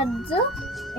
আশ্চর্য,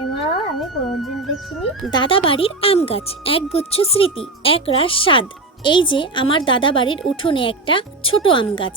এমা আমি কোনোদিন দেখিনি। দাদা বাড়ির আম গাছ, এক গুচ্ছ স্মৃতি, এক রাস স্বাদ। এই যে আমার দাদা বাড়ির উঠোনে একটা ছোট আম গাছ,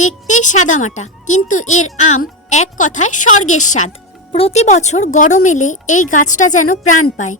দেখতেই সাদামাটা, কিন্তু এর আম এক কথায় স্বর্গের স্বাদ। প্রতি বছর গরম এলে এই গাছটা যেন প্রাণ পায়।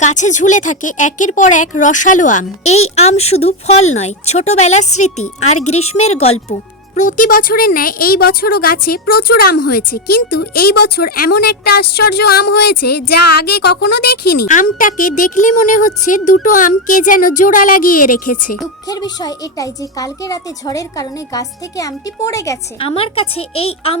গাছে ঝুলে থাকে একের পর এক রসালো আম। এই আম শুধু ফল নয়, ছোটবেলার স্মৃতি আর গ্রীষ্মের গল্প। প্রতি বছরের ন্যায় এই বছরও গাছে প্রচুর আম হয়েছে, কিন্তু এই বছর এমন একটা আশ্চর্য আম হয়েছে যা আগে কখনো দেখিনি। আমটাকে দেখলে মনে হচ্ছে দুটো আম কে যেন জোড়া লাগিয়ে রেখেছে। দুঃখের বিষয় এটাই যে কালকে রাতে ঝড়ের কারণে গাছ থেকে আমটি পড়ে গেছে। আমার কাছে এই আম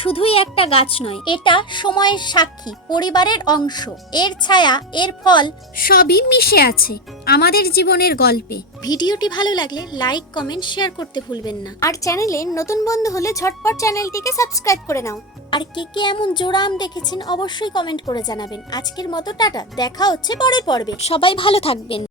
শুধুই একটা গাছ নয়, এটা সময়ের সাক্ষী, পরিবারের অংশ। এর ছায়া, এর ফল সবই মিশে আছে আমাদের জীবনের গল্পে। ভিডিওটি ভালো লাগলে লাইক, কমেন্ট, শেয়ার করতে ভুলবেন না। আর চ্যানেলে নতুন বন্ধু হলে ঝটপট চ্যানেলটিকে সাবস্ক্রাইব করে নাও। আর কে কে এমন জোড়া আম দেখেছেন অবশ্যই কমেন্ট করে জানাবেন। আজকের মতো টাটা, দেখা হচ্ছে পরের পর্বে। সবাই ভালো থাকবেন।